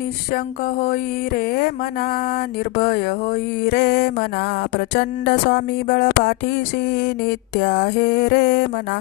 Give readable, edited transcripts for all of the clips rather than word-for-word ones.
निशंक होई रे मना, निर्भय होई रे मना, प्रचंड स्वामी बळ पाठीसी नित्य आहे रे मना.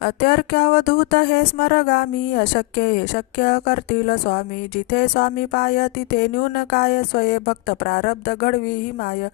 अत्यर्क्यावधूत हे स्मरगामी, अशक्य हे शक्य करतील स्वामी. जिथे स्वामी पाय तिथे न्यून काय, स्वये भक्त प्रारब्ध घडवी ही माय.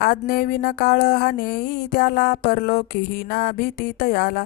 आज्ञेविन काळ हा नेई त्याला, परलोकीही ना भीती तयाला.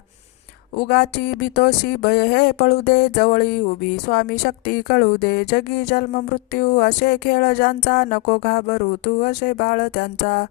उगाची भीतोशी भय हे पळू दे, जवळी उभी स्वामी शक्ती कळू दे. जगी जन्म मृत्यू असे खेळ ज्यांचा, नको घाबरू तू असे बाळ त्यांचा.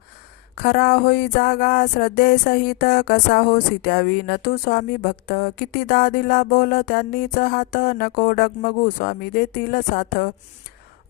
खरा होई जागा श्रद्धेसहित, कसा होसी त्याविन तू स्वामी भक्त. कितीदा दिला बोल त्यांनीच हात, नको डगमगू स्वामी देतील साथ.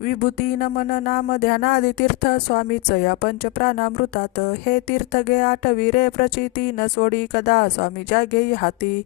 विभूती नमन नाम ध्यानादि तीर्थ, स्वामीच या पंचप्राणामृतात. हे तीर्थ घे आठवी रे प्रचिती, न सोडी कदा स्वामी ज्या घेई हाती.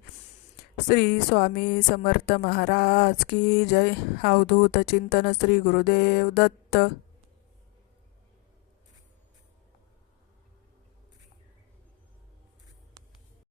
श्री स्वामी समर्थ महाराज की जय. अवधूत चिंतन श्री गुरुदेव दत्त.